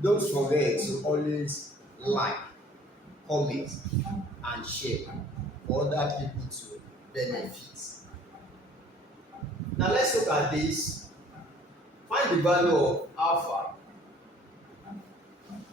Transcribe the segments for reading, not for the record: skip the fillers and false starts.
Don't forget to always like, comment, and share for other people to benefit. Now let's look at this. Find the value of alpha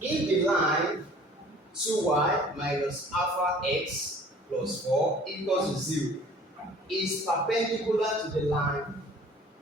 if the line 2y minus alpha x plus 4 equals to 0 is perpendicular to the line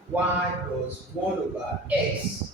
y plus 1 over x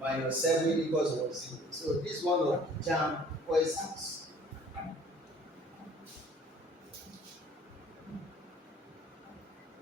minus 7 equals to 0. So this is one of the jam questions.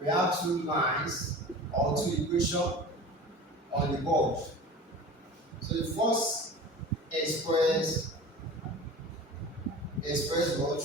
We have two lines or two equations on the board. So the first express what?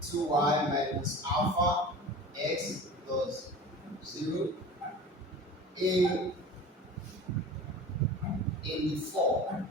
2y minus alpha x plus 0 in the form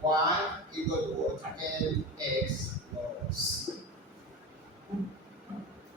y equal to what? Mx plus.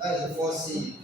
That's the first thing you do.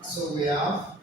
So we have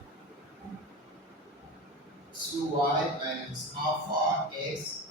2y minus alpha x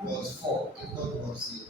plus 4 equal to 0.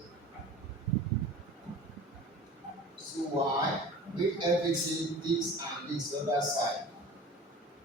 2y with everything this and this other side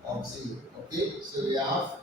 of 0. Okay, so we have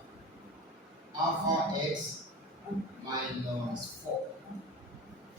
alpha x minus 4.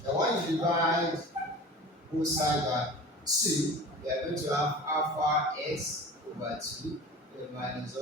So when you divide both sides by 2, we are going to have alpha x over 2 minus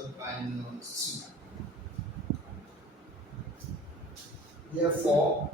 2. Therefore,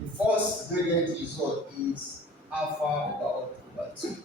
the first gradient is what? Is alpha over 2.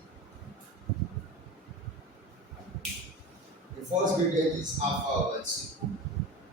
The first gradient is alpha over 2.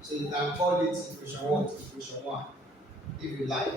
So you can call it equation 1 to equation 1 if you like.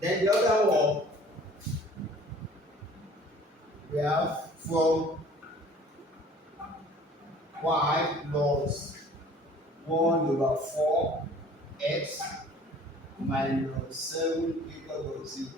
Then the other one, we have from y plus 1 over 4 x minus 7 equal to 0.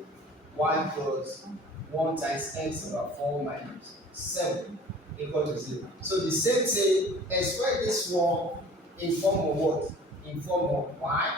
Y plus 1 times x over 4 minus 7 equal to 0. So the same thing, express this one in form of what? In form of y.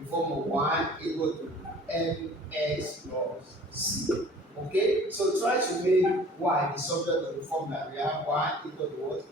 In form of y equal to mx plus c. Okay, so try to make y the subject of the formula. We have y equal to what?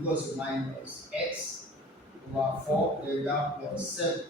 Equals to minus x over 4, then we have plus 7.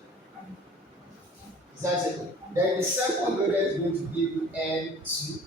Is that it? Then the second gradient is going to give you n2,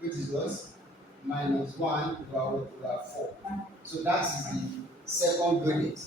which is what? Minus 1 over 4. So that is the second gradient.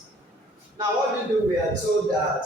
Now what do? We are told that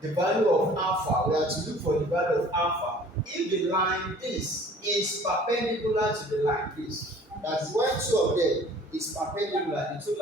the value of alpha, we are to look for the value of alpha if the line this is perpendicular to the line this. That is when two of them is perpendicular, the two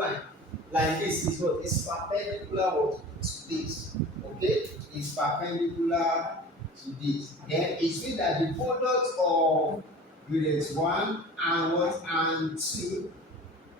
line this is what? Is perpendicular what? To this. Okay? Is perpendicular to this. Then it means that the product of gradient 1 and what? And 2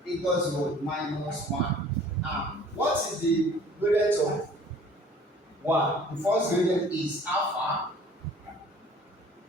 equals what? Minus 1. Now, what is the gradient of 1? The first gradient is alpha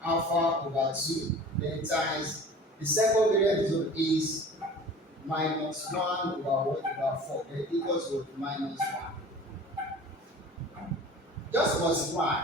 over 2. Then times the second gradient is minus 1 over what? Over 4. Then equals what? Minus 1. Just multiply.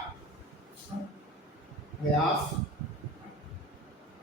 We have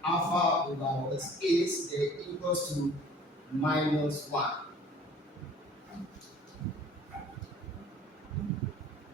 alpha over what? 8. Then equals to minus 1.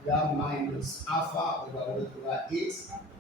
We have minus alpha over 8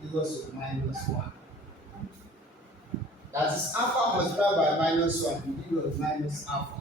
equals to minus 1. That is alpha multiplied by minus 1 will give us minus alpha.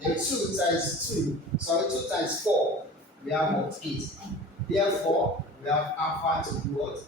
Then 2 times 2, sorry, 2 times 4, we have what? 8. Therefore, we have alpha to be what?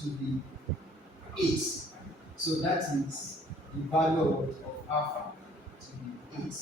To be 8. So that is the value of alpha to be 8.